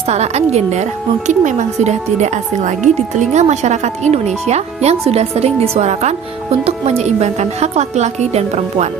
kesetaraan gender mungkin memang sudah tidak asing lagi di telinga masyarakat Indonesia yang sudah sering disuarakan untuk menyeimbangkan hak laki-laki dan perempuan.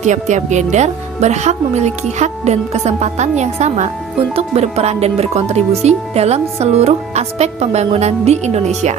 Tiap-tiap gender berhak memiliki hak dan kesempatan yang sama untuk berperan dan berkontribusi dalam seluruh aspek pembangunan di Indonesia.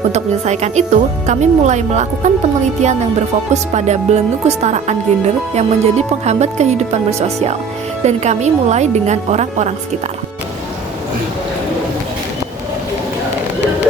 Untuk menyelesaikan itu, kami mulai melakukan penelitian yang berfokus pada belenggu kesetaraan gender yang menjadi penghambat kehidupan bersosial, dan kami mulai dengan orang-orang sekitar.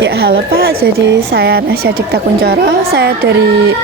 Ya, halo Pak, jadi saya Nasya Dikta Kuncoro, saya dari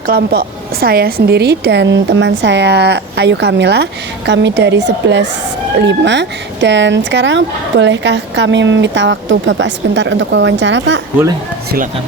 kelompok saya sendiri dan teman saya Ayu Kamila, kami dari 11.5, dan sekarang bolehkah kami meminta waktu Bapak sebentar untuk wawancara, Pak? Boleh, silakan.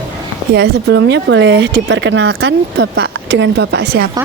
Ya, sebelumnya boleh diperkenalkan Bapak dengan Bapak siapa?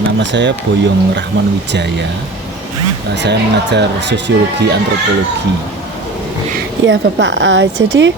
Nama saya Boyong Rahman Wijaya. Saya mengajar sosiologi antropologi. Ya, Bapak, jadi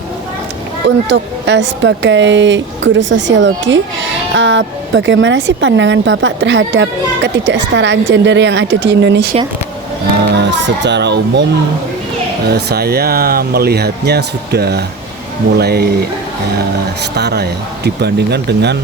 untuk sebagai guru sosiologi, bagaimana sih pandangan Bapak terhadap ketidaksetaraan gender yang ada di Indonesia? Secara umum, saya melihatnya sudah mulai setara ya, dibandingkan dengan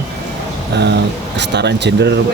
kesetaraan gender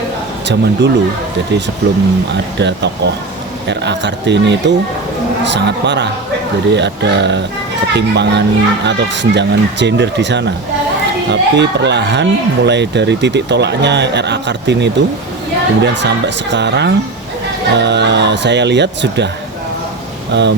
zaman dulu. Jadi sebelum ada tokoh R.A. Kartini itu sangat parah. Jadi ada ketimpangan atau kesenjangan gender di sana. Tapi perlahan mulai dari titik tolaknya R.A. Kartini itu, kemudian sampai sekarang saya lihat sudah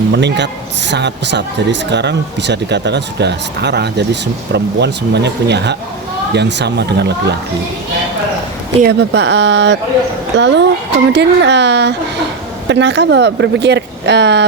meningkat sangat pesat. Jadi sekarang bisa dikatakan sudah setara. Jadi perempuan semuanya punya hak yang sama dengan laki-laki. Iya, Bapak. Lalu kemudian pernahkah Bapak berpikir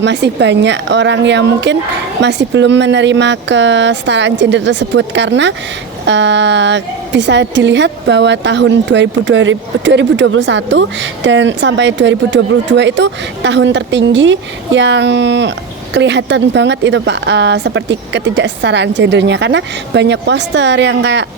masih banyak orang yang mungkin masih belum menerima kesetaraan gender tersebut karena bisa dilihat bahwa tahun 2021 dan sampai 2022 itu tahun tertinggi yang kelihatan banget itu Pak, seperti ketidaksetaraan gendernya, karena banyak poster yang kayak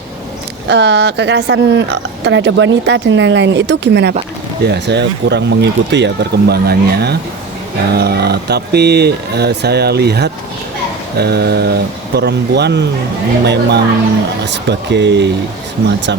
kekerasan terhadap wanita dan lain-lain. Itu gimana Pak? Ya, saya kurang mengikuti ya perkembangannya, tapi saya lihat perempuan memang sebagai semacam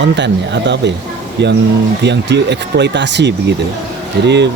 konten ya, atau apa ya, yang dieksploitasi begitu. Jadi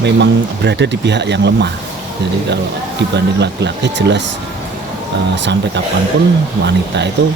memang berada di pihak yang lemah. Jadi kalau dibanding laki-laki jelas sampai kapanpun wanita itu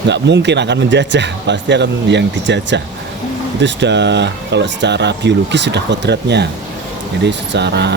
nggak mungkin akan menjajah, pasti akan yang dijajah. Itu sudah, kalau secara biologis sudah kodratnya. Jadi secara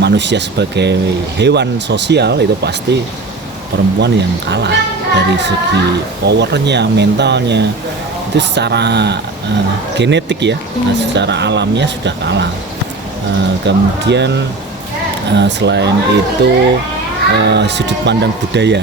manusia sebagai hewan sosial itu pasti perempuan yang kalah dari segi powernya, mentalnya. Itu secara genetik ya, secara alamiah sudah kalah. Kemudian selain itu sudut pandang budaya.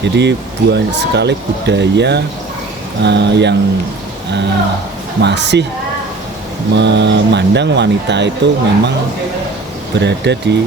Jadi banyak sekali budaya yang masih memandang wanita itu memang berada di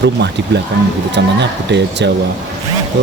rumah di belakang gitu. Contohnya budaya Jawa itu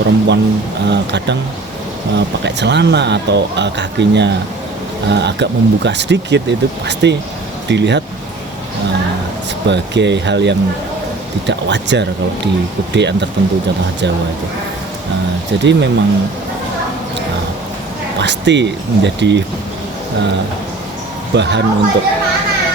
perempuan kadang pakai celana atau kakinya agak membuka sedikit, itu pasti dilihat sebagai hal yang tidak wajar kalau di kebudayaan tertentu, contoh Jawa itu. Jadi memang pasti menjadi bahan untuk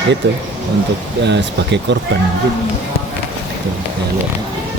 itu, untuk sebagai korban gitu.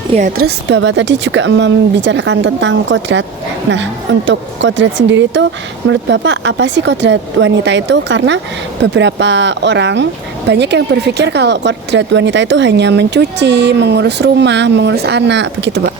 Ya, terus Bapak tadi juga membicarakan tentang kodrat. Nah, untuk kodrat sendiri itu menurut Bapak apa sih kodrat wanita itu? Karena beberapa orang banyak yang berpikir kalau kodrat wanita itu hanya mencuci, mengurus rumah, mengurus anak, begitu Pak.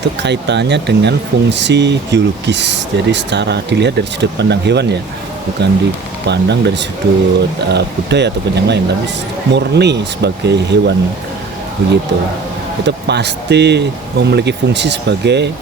Itu kaitannya dengan fungsi biologis. Jadi secara dilihat dari sudut pandang hewan ya, bukan dipandang dari sudut budaya ataupun yang lain, tapi murni sebagai hewan begitu. Itu pasti memiliki fungsi sebagai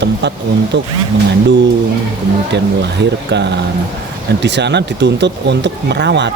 tempat untuk mengandung, kemudian melahirkan, dan di sana dituntut untuk merawat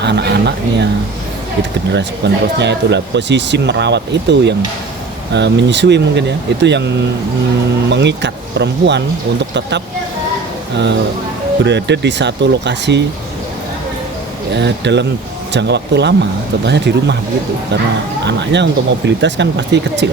anak-anaknya. Itu generasi penerusnya, itulah posisi merawat itu yang menyusui mungkin ya, itu yang mengikat perempuan untuk tetap berada di satu lokasi dalam jangka waktu lama, contohnya di rumah begitu, karena anaknya untuk mobilitas kan pasti kecil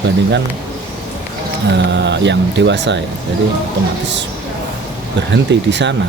dibandingkan yang dewasa ya, jadi otomatis berhenti di sana.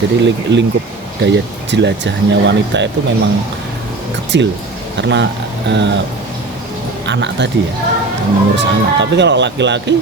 Jadi lingkup daya jelajahnya wanita itu memang kecil karena anak tadi ya, mengurus anak. Tapi kalau laki-laki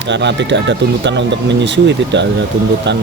karena tidak ada tuntutan untuk menyusui, tidak ada tuntutan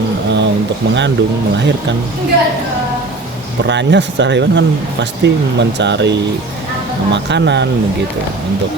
untuk mengandung, melahirkan, perannya secara hewan kan pasti mencari makanan begitu untuk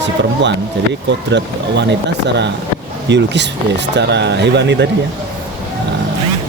si perempuan. Jadi kodrat wanita secara biologis, secara hewani tadi ya,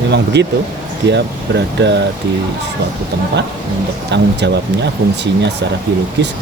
memang begitu. Dia berada di suatu tempat untuk tanggung jawabnya, fungsinya secara biologis.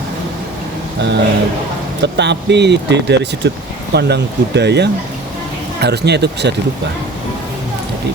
Tetapi dari sudut pandang budaya harusnya itu bisa dirubah. Jadi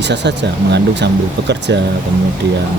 bisa saja mengandung sambil bekerja, kemudian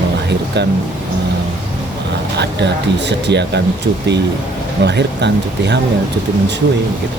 melahirkan, ada disediakan cuti melahirkan, cuti hamil, cuti menyusui gitu.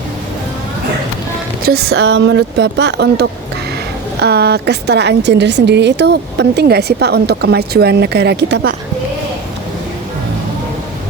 Terus menurut Bapak untuk kesetaraan gender sendiri itu penting nggak sih Pak untuk kemajuan negara kita Pak?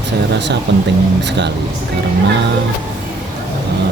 Saya rasa penting sekali karena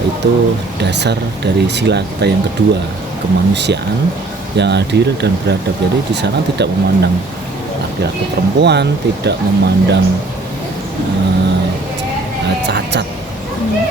itu dasar dari sila kita yang kedua, kemanusiaan yang adil dan beradab. Jadi di sana tidak memandang laki-laki perempuan, tidak memandang cacat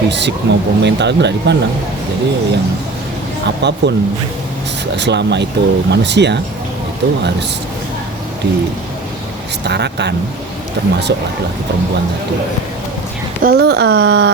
fisik maupun mental, itu tidak dipandang. Jadi yang apapun selama itu manusia itu harus disetarakan, termasuk laki-laki perempuan tadi. Lalu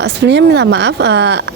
sebenarnya minta maaf,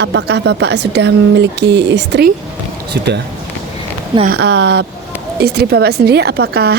apakah Bapak sudah memiliki istri? Sudah. Nah, istri Bapak sendiri apakah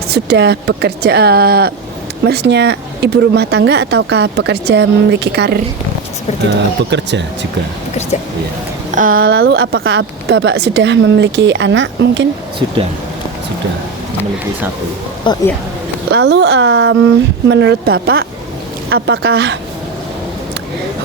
sudah bekerja, maksudnya ibu rumah tangga ataukah bekerja memiliki karir seperti itu? Bekerja juga. Bekerja. Iya. Lalu apakah Bapak sudah memiliki anak mungkin? Sudah memiliki satu. Oh iya. Lalu menurut Bapak apakah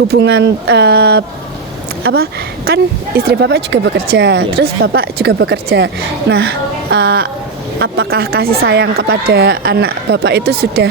hubungan kan istri Bapak juga bekerja, terus Bapak juga bekerja. Nah, apakah kasih sayang kepada anak Bapak itu sudah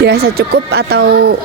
dirasa cukup atau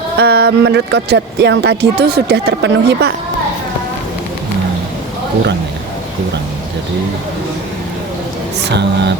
menurut kodrat yang tadi itu sudah terpenuhi, Pak? Kurang. Jadi sangat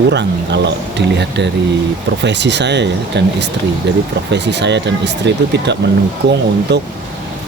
kurang kalau dilihat dari profesi saya ya dan istri. Jadi profesi saya dan istri itu tidak mendukung untuk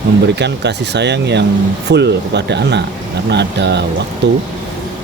memberikan kasih sayang yang full kepada anak, karena ada waktu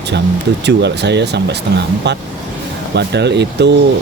jam 7 kalau saya sampai setengah 4, padahal itu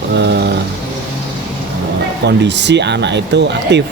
kondisi anak itu aktif,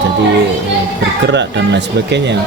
jadi bergerak dan lain sebagainya.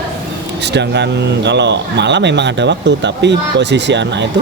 Sedangkan kalau malam memang ada waktu, tapi posisi anak itu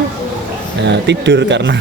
tidur karena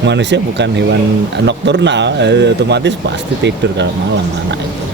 manusia bukan hewan nokturnal, otomatis pasti tidur kalau malam anak itu.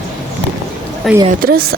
Oh iya, terus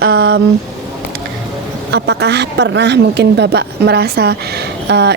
apakah pernah mungkin Bapak merasa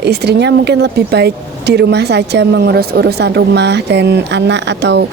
istrinya mungkin lebih baik di rumah saja mengurus urusan rumah dan anak, atau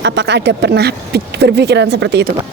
apakah ada pernah berpikiran seperti itu, Pak?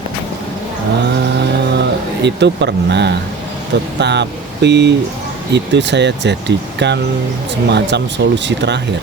Itu pernah, tetapi itu saya jadikan semacam solusi terakhir.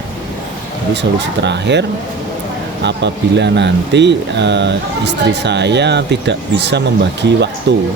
Jadi solusi terakhir apabila nanti istri saya tidak bisa membagi waktu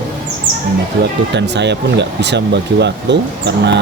dan saya pun nggak bisa membagi waktu karena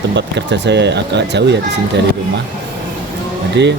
tempat kerja saya agak jauh ya di sini dari rumah. Jadi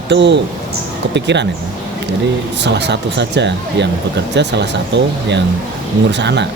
itu kepikiran itu. Jadi salah satu saja yang bekerja, salah satu yang mengurus anak.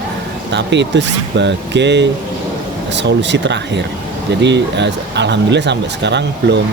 Tapi itu sebagai solusi terakhir. Jadi alhamdulillah sampai sekarang belum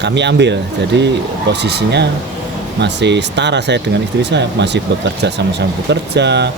kami ambil. Jadi posisinya masih setara saya dengan istri saya, masih bekerja, sama-sama bekerja,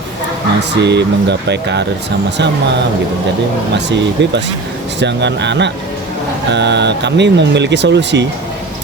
masih menggapai karir sama-sama gitu. Jadi masih bebas. Sedangkan anak kami memiliki solusi.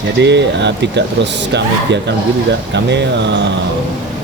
Jadi tidak terus kami biarkan begitu, tidak. Kami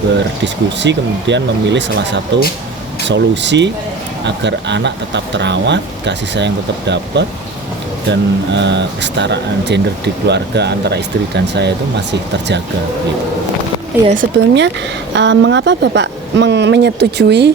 berdiskusi kemudian memilih salah satu solusi agar anak tetap terawat, kasih sayang tetap dapat, dan kesetaraan gender di keluarga antara istri dan saya itu masih terjaga gitu. Ya, sebelumnya mengapa Bapak menyetujui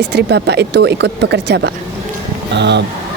istri Bapak itu ikut bekerja, Pak?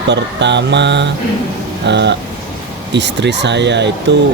Pertama, istri saya itu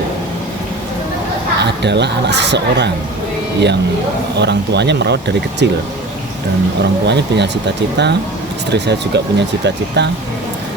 adalah anak seseorang yang orang tuanya merawat dari kecil, dan orang tuanya punya cita-cita, istri saya juga punya cita-cita.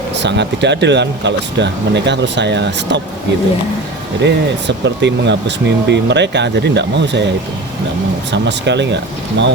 Sangat tidak adil kan kalau sudah menikah terus saya stop gitu. Jadi seperti menghapus mimpi mereka, jadi tidak mau saya itu, tidak mau sama sekali, nggak mau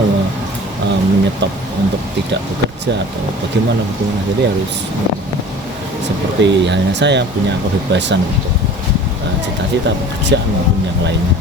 menyetop untuk tidak bekerja atau bagaimana. Jadi harus seperti halnya saya punya kebebasan untuk cita-cita pekerjaan maupun yang lainnya.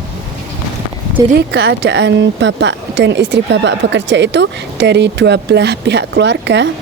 Jadi keadaan Bapak dan istri Bapak bekerja itu dari dua belah pihak keluarga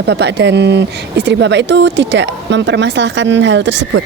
Bapak dan istri Bapak itu tidak mempermasalahkan hal tersebut?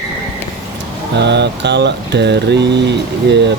Kalau dari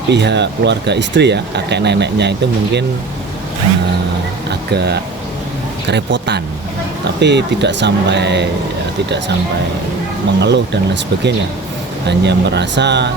pihak keluarga istri ya, kakek neneknya itu mungkin agak kerepotan, tapi tidak sampai mengeluh dan lain sebagainya, hanya merasa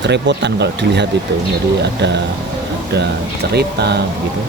kerepotan kalau dilihat itu. Jadi ada cerita gitu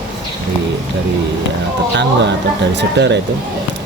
dari tetangga atau dari saudara itu,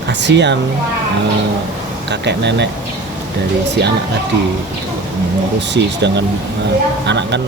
kasihan kakek nenek dari si anak tadi mengurusi, sedangkan anak kan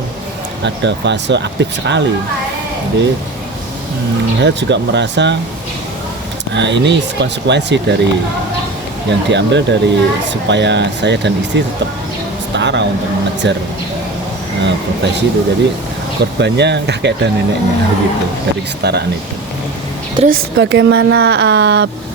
ada fase aktif sekali. Jadi saya juga merasa ini konsekuensi dari yang diambil dari supaya saya dan istri tetap setara untuk mengejar profesi itu. Jadi korbannya kakek dan neneknya begitu dari kesetaraan itu. Terus bagaimana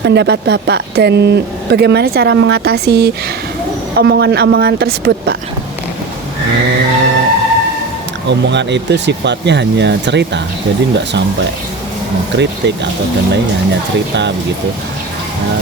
pendapat Bapak dan bagaimana cara mengatasi omongan-omongan tersebut, Pak? Omongan itu sifatnya hanya cerita, jadi tidak sampai mengkritik atau dan lainnya, hanya cerita begitu.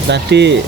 Tadi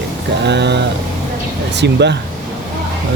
Simbah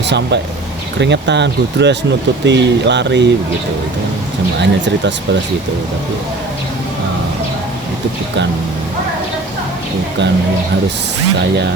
sampai keringetan, gudras, menututi lari begitu, itu cuma hanya cerita seperti itu, tapi itu bukan yang harus saya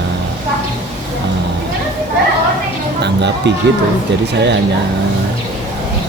tanggapi gitu. Jadi saya hanya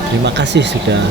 terima kasih sudah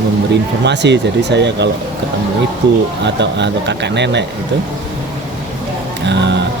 memberi informasi. Jadi saya kalau ketemu ibu atau kakak nenek itu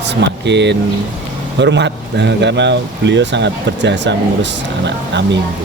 semakin hormat karena beliau sangat berjasa mengurus anak kami gitu.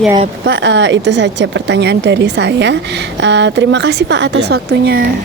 Ya Pak, itu saja pertanyaan dari saya. Terima kasih Pak atas waktunya.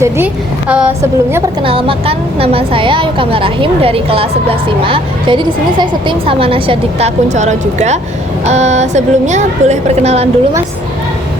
Jadi sebelumnya perkenalkan, nama saya Ayu Kamal Rahim dari kelas 11 5. Jadi di sini saya setim sama Nasya Dikta Kuncoro juga. Sebelumnya boleh perkenalan dulu Mas.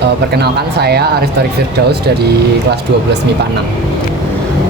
Perkenalkan, saya Aristorik Firdaus dari kelas 12 MIPA 6.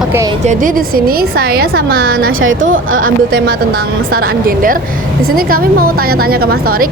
Oke, jadi di sini saya sama Nasya itu ambil tema tentang kesetaraan gender. Di sini kami mau tanya-tanya ke Mas Torik,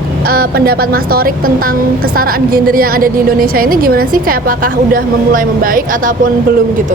pendapat Mas Torik tentang kesetaraan gender yang ada di Indonesia ini gimana sih? Kayak apakah udah memulai membaik ataupun belum gitu?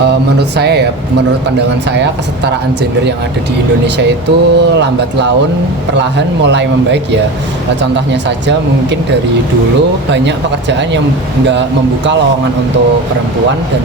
Menurut saya ya, menurut pandangan saya, kesetaraan gender yang ada di Indonesia itu lambat laun perlahan mulai membaik ya. Contohnya saja mungkin dari dulu banyak pekerjaan yang nggak membuka lowongan untuk perempuan, dan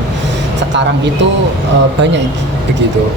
sekarang itu banyak begitu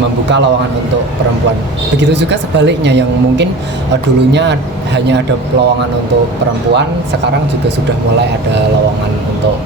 membuka lowongan untuk perempuan. Begitu juga sebaliknya, yang mungkin dulunya hanya ada lowongan untuk perempuan, sekarang juga sudah mulai ada lowongan untuk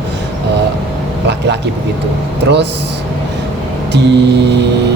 laki-laki begitu. Terus di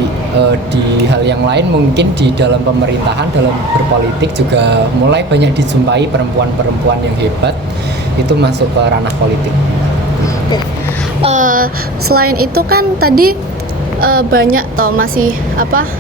hal yang lain, mungkin di dalam pemerintahan, dalam berpolitik juga mulai banyak dijumpai perempuan-perempuan yang hebat itu masuk ke ranah politik. Selain itu kan tadi banyak masih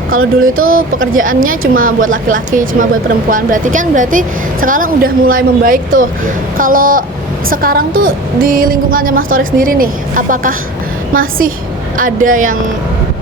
kalau dulu itu pekerjaannya cuma buat laki-laki, cuma buat perempuan. Berarti sekarang udah mulai membaik tuh. Kalau sekarang tuh di lingkungannya Mas Torik sendiri nih, apakah masih ada yang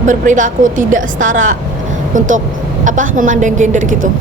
berperilaku tidak setara untuk memandang gender gitu?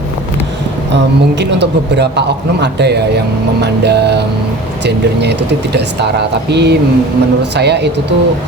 Mungkin untuk beberapa oknum ada ya yang memandang gendernya itu tidak setara, tapi menurut saya itu tuh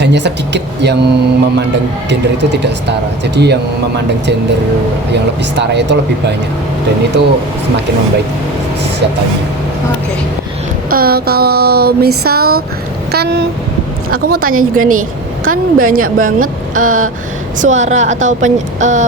hanya sedikit yang memandang gender itu tidak setara. Jadi yang memandang gender yang lebih setara itu lebih banyak, dan itu semakin membaik setiap tahunnya. Oke. Kalau misal kan aku mau tanya juga nih, kan banyak banget suara atau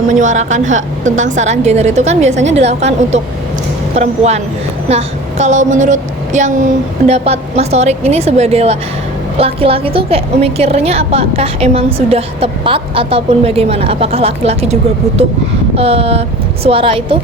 menyuarakan hak tentang kesetaraan gender itu kan biasanya dilakukan untuk perempuan. Nah, kalau menurut yang pendapat Mas Torik ini sebagai laki-laki tuh kayak memikirnya apakah emang sudah tepat ataupun bagaimana? Apakah laki-laki juga butuh suara itu?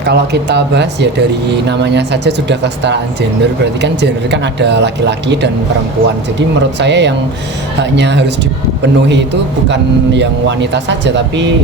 Kalau kita bahas ya dari namanya saja sudah kesetaraan gender, berarti kan gender kan ada laki-laki dan perempuan. Jadi menurut saya yang haknya harus dipenuhi itu bukan yang wanita saja, tapi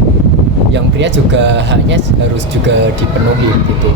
yang pria juga haknya harus juga dipenuhi gitu.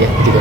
Ya gitu.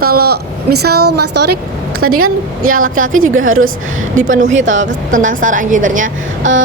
Kalau misal Mas Torik tadi kan ya laki-laki juga harus dipenuhi toh tentang kesetaraan gendernya.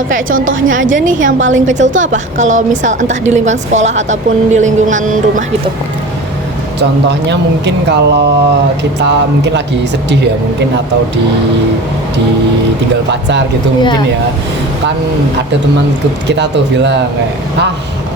Kayak contohnya aja nih yang paling kecil tuh apa? Kalau misal entah di lingkungan sekolah ataupun di lingkungan rumah gitu. Contohnya mungkin kalau kita mungkin lagi sedih ya mungkin atau ditinggal pacar gitu mungkin ya. Kan ada teman kita tuh bilang kayak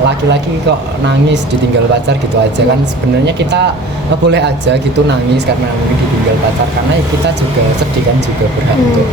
laki-laki kok nangis ditinggal pacar gitu aja kan sebenarnya kita boleh aja gitu nangis karena mungkin ditinggal pacar karena kita juga sedih kan juga berhak untuk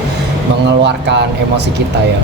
mengeluarkan emosi kita ya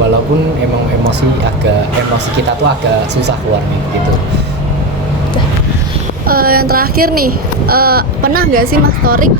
walaupun emang emosi kita tuh agak susah keluarnya gitu. Yang terakhir nih, pernah nggak sih Mas Torik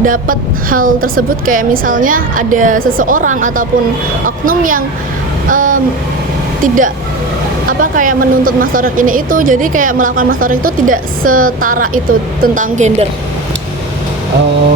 dapat hal tersebut kayak misalnya ada seseorang ataupun oknum yang tidak kayak menuntut Mas Torik ini itu, jadi kayak melakukan Mas Torik itu tidak setara itu tentang gender?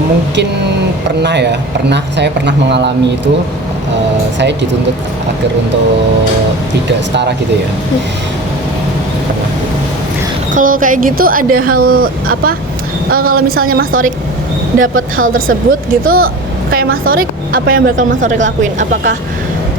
Mungkin saya pernah mengalami itu. Saya dituntut agar untuk tidak setara gitu ya. Pernah. Kalau kayak gitu ada hal kalau misalnya Mas Torik dapat hal tersebut gitu, kayak Mas Torik apa yang bakal Mas Torik lakuin? Apakah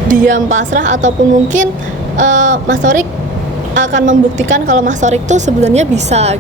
diam pasrah ataupun mungkin Mas Torik akan membuktikan kalau Mas Torik tuh sebenarnya bisa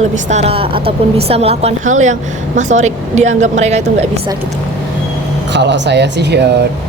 lebih setara ataupun bisa melakukan hal yang Mas Torik dianggap mereka itu nggak bisa gitu? Kalau saya sih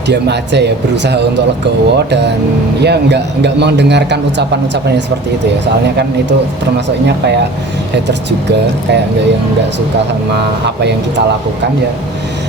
diam aja ya, berusaha untuk legowo dan ya nggak mendengarkan ucapan-ucapan yang seperti itu ya. Soalnya kan itu termasuknya kayak haters juga, kayak nggak suka sama apa yang kita lakukan ya.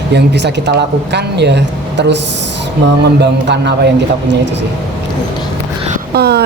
Yang bisa kita lakukan ya terus mengembangkan apa yang kita punya itu sih.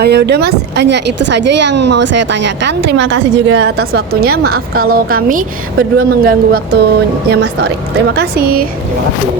Ya udah Mas, hanya itu saja yang mau saya tanyakan. Terima kasih juga atas waktunya. Maaf kalau kami berdua mengganggu waktunya Mas Torik. Terima kasih. Terima kasih.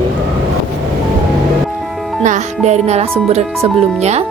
Nah, dari narasumber sebelumnya,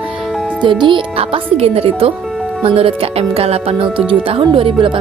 jadi apa sih gender itu? Menurut KMK 807 tahun 2018,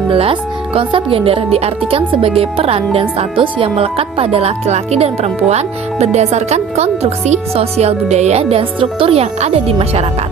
konsep gender diartikan sebagai peran dan status yang melekat pada laki-laki dan perempuan berdasarkan konstruksi sosial budaya dan struktur yang ada di masyarakat.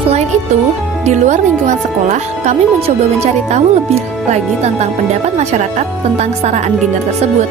Selain itu, di luar lingkungan sekolah, kami mencoba mencari tahu lebih lagi tentang pendapat masyarakat tentang kesetaraan gender tersebut.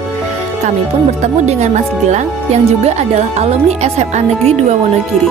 Kami pun bertemu dengan Mas Gilang yang juga adalah alumni SMA Negeri 2 Wonogiri.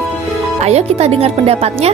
Ayo kita dengar pendapatnya.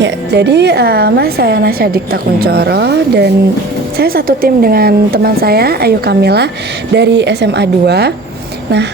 Ya, jadi Mas, saya Nasya Dikta Kuncoro dan saya satu tim dengan teman saya Ayu Kamila dari SMA 2. Nah,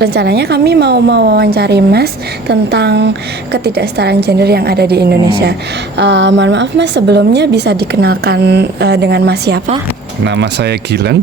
rencananya kami mau wawancari Mas tentang ketidaksetaraan gender yang ada di Indonesia. Mohon maaf Mas, sebelumnya bisa dikenalkan dengan Mas siapa? Nama saya Gilang.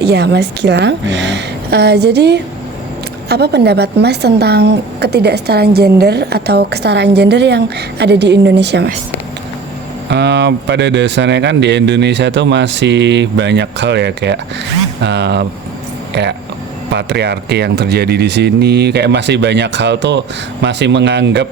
Ya, Mas Gilang. Jadi apa pendapat Mas tentang ketidaksetaraan gender atau kesetaraan gender yang ada di Indonesia, Mas? Pada dasarnya kan di Indonesia tuh masih banyak hal ya kayak patriarki yang terjadi di sini, kayak masih banyak hal tuh masih menganggap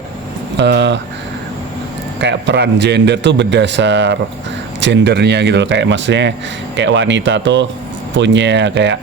kayak peran gender tuh berdasar gendernya gitu loh. Kayak maksudnya kayak wanita tuh punya kayak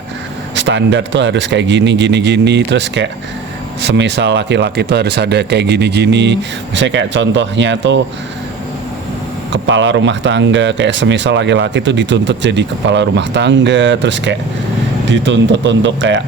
standar tuh harus kayak gini terus kayak semisal laki-laki tuh harus ada kayak gini. Misalnya kayak contohnya tuh kepala rumah tangga, kayak semisal laki-laki tuh dituntut jadi kepala rumah tangga, terus kayak dituntut untuk kayak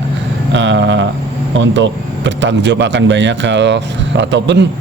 untuk bertanggung jawab akan banyak hal, ataupun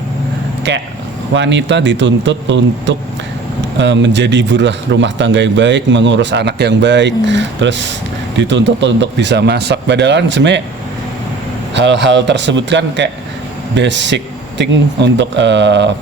kayak wanita dituntut untuk menjadi ibu rumah tangga yang baik, mengurus anak yang baik, terus dituntut untuk bisa masak. Padahal kan sebenarnya hal-hal tersebut kan kayak basic thing untuk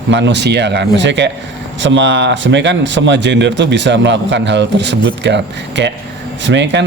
manusia kan. Maksudnya kayak sebenarnya kan semua gender tuh bisa melakukan hal tersebut kan. Kayak sebenarnya kan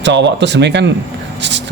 cowok tuh sebenarnya kan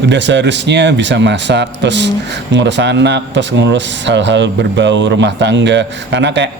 udah seharusnya bisa masak, terus ngurus anak, terus ngurus hal-hal berbau rumah tangga. Karena kayak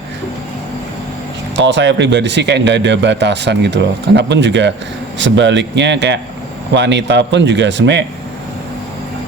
kalau saya pribadi sih kayak nggak ada batasan gitu loh. Karena pun juga sebaliknya kayak wanita pun juga sebenarnya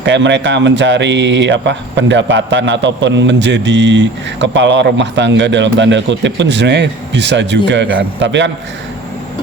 kayak mereka mencari pendapatan ataupun menjadi kepala rumah tangga dalam tanda kutip pun sebenarnya bisa juga kan. Tapi kan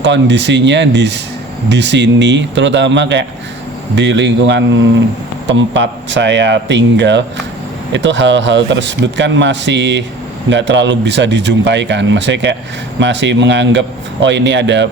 kondisinya di sini terutama kayak di lingkungan tempat saya tinggal itu hal-hal tersebut kan masih nggak terlalu bisa dijumpai kan. Maksudnya kayak masih menganggap oh ini ada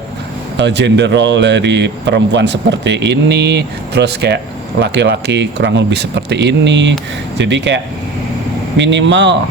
gender role dari perempuan seperti ini, terus kayak laki-laki kurang lebih seperti ini. Jadi kayak minimal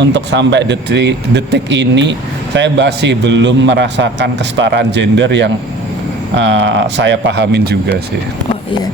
untuk sampai detik ini saya masih belum merasakan kesetaraan gender yang saya pahamin juga sih. Oh iya.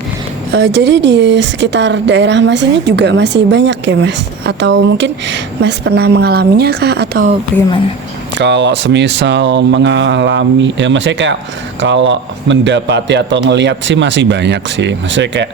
Jadi di sekitar daerah Mas ini juga masih banyak ya Mas? Atau mungkin Mas pernah mengalaminya kah atau bagaimana? Kalau semisal mengalami, ya maksudnya kayak kalau mendapati atau ngelihat sih masih banyak sih. Maksudnya kayak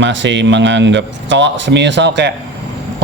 masih menganggap, kalau semisal kayak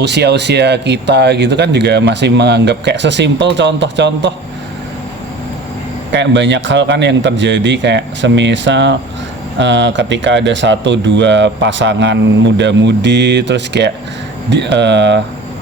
usia-usia kita gitu kan juga masih menganggap kayak sesimpel contoh-contoh. Kayak banyak hal kan yang terjadi kayak semisal ketika ada 1-2 pasangan muda-mudi terus kayak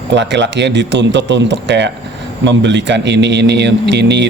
laki-lakinya dituntut untuk kayak membelikan ini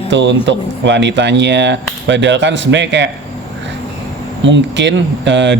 itu untuk wanitanya, padahal kan sebenarnya kayak mungkin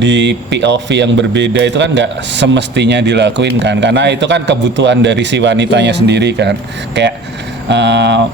di POV yang berbeda itu kan nggak semestinya dilakuin kan, karena itu kan kebutuhan dari si wanitanya sendiri kan. Kayak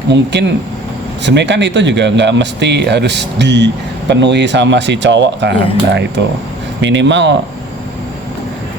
mungkin sebenarnya kan itu juga nggak mesti harus dipenuhi sama si cowok kan. Nah itu minimal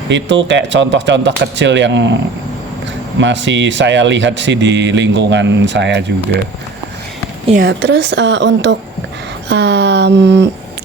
itu kayak contoh-contoh kecil yang masih saya lihat sih di lingkungan saya juga. Ya, terus untuk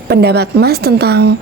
pendapat Mas tentang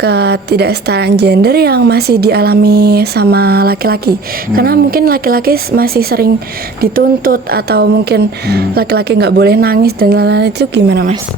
ketidaksetaraan gender yang masih dialami sama laki-laki, karena mungkin laki-laki masih sering dituntut atau mungkin laki-laki nggak boleh nangis dan lain-lain, itu gimana Mas?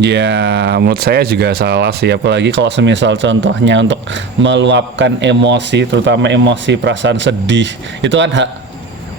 Ya menurut saya juga salah sih, apalagi kalau semisal contohnya untuk meluapkan emosi, terutama emosi perasaan sedih, itu kan hak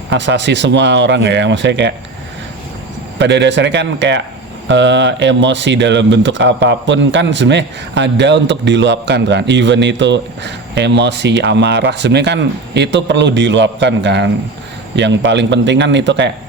asasi semua orang ya. Maksudnya kayak pada dasarnya kan kayak emosi dalam bentuk apapun kan sebenarnya ada untuk diluapkan kan. Even itu emosi amarah sebenarnya kan itu perlu diluapkan kan. Yang paling penting kan itu kayak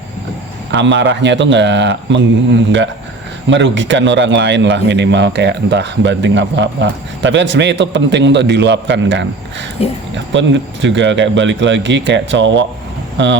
amarahnya itu nggak merugikan orang lain lah, minimal kayak entah banting apa-apa. Tapi kan sebenarnya itu penting untuk diluapkan kan. Ya pun juga kayak balik lagi kayak cowok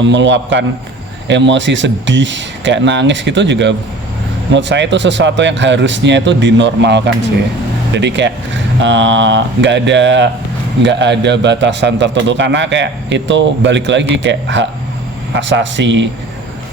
meluapkan emosi sedih kayak nangis gitu juga menurut saya itu sesuatu yang harusnya itu dinormalkan sih. Jadi kayak nggak ada batasan tertentu, karena kayak itu balik lagi kayak hak asasi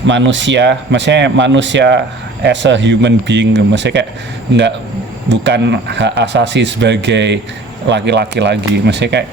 manusia, maksudnya manusia as a human being, maksudnya kayak bukan hak asasi sebagai laki-laki lagi, maksudnya kayak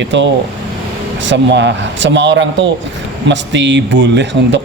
itu semua orang tuh mesti boleh untuk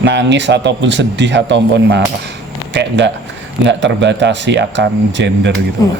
nangis ataupun sedih ataupun marah, kayak nggak terbatasi akan gender gitu.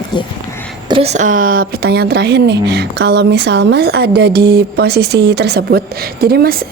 Terus pertanyaan terakhir nih, kalau misal Mas ada di posisi tersebut, jadi Mas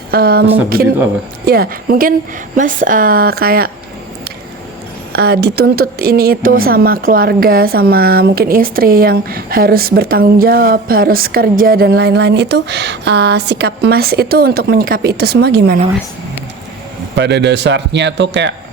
mungkin Mas kayak dituntut ini itu sama keluarga, sama mungkin istri yang harus bertanggung jawab, harus kerja dan lain-lain, itu sikap Mas itu untuk menyikapi itu semua gimana Mas? Pada dasarnya tuh kayak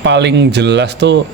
paling jelas tuh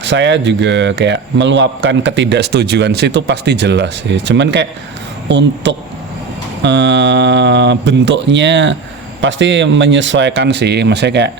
saya juga kayak meluapkan ketidaksetujuan sih, itu pasti jelas sih. Cuman kayak untuk bentuknya pasti menyesuaikan sih. Maksudnya kayak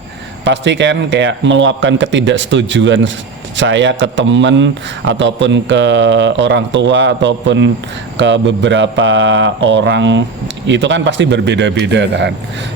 pasti kan kayak meluapkan ketidaksetujuan saya ke temen ataupun ke orang tua ataupun ke beberapa orang itu kan pasti berbeda-beda kan.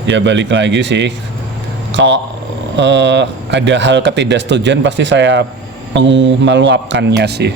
Ya balik lagi sih, kalau ada hal ketidaksetujuan pasti saya meluapkannya sih.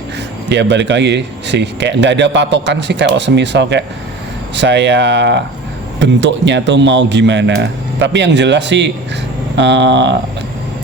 Ya balik lagi sih, kayak nggak ada patokan sih kalau semisal kayak saya bentuknya tuh mau gimana. Tapi yang jelas sih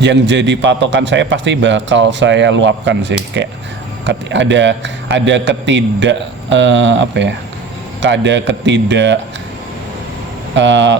yang jadi patokan saya pasti bakal saya luapkan sih, kayak ada ketidak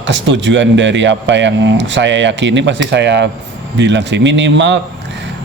kesetujuan dari apa yang saya yakini, pasti saya bilang sih, minimal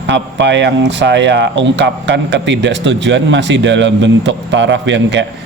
apa yang saya ungkapkan ketidaksetujuan masih dalam bentuk taraf yang kayak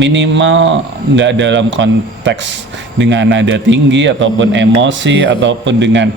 minimal nggak dalam konteks dengan nada tinggi ataupun emosi ataupun dengan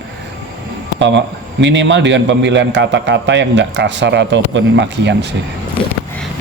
minimal dengan pemilihan kata-kata yang nggak kasar ataupun makian sih.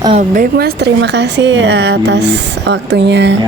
Baik Mas, terima kasih atas waktunya.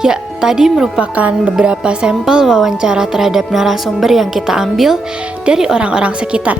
Ya, tadi merupakan beberapa sampel wawancara terhadap narasumber yang kita ambil dari orang-orang sekitar,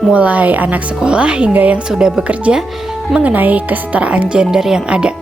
mulai anak sekolah hingga yang sudah bekerja, mengenai kesetaraan gender yang ada.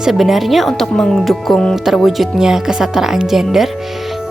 Sebenarnya untuk mendukung terwujudnya kesetaraan gender,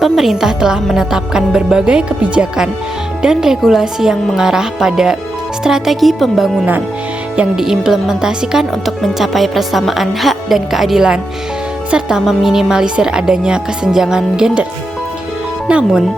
pemerintah telah menetapkan berbagai kebijakan dan regulasi yang mengarah pada strategi pembangunan yang diimplementasikan untuk mencapai persamaan hak dan keadilan, serta meminimalisir adanya kesenjangan gender. Namun,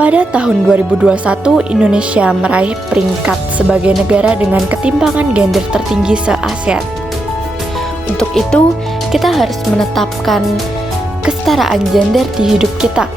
pada tahun 2021, Indonesia meraih peringkat sebagai negara dengan ketimpangan gender tertinggi se-ASEAN. Untuk itu, kita harus menetapkan kesetaraan gender di hidup kita.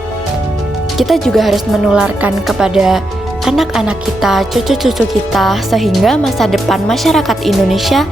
Kita juga harus menularkan kepada anak-anak kita, cucu-cucu kita, sehingga masa depan masyarakat Indonesia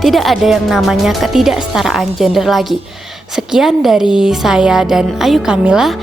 tidak ada yang namanya ketidaksetaraan gender lagi. Sekian dari saya dan Ayu Kamila.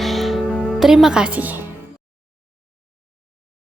Terima kasih.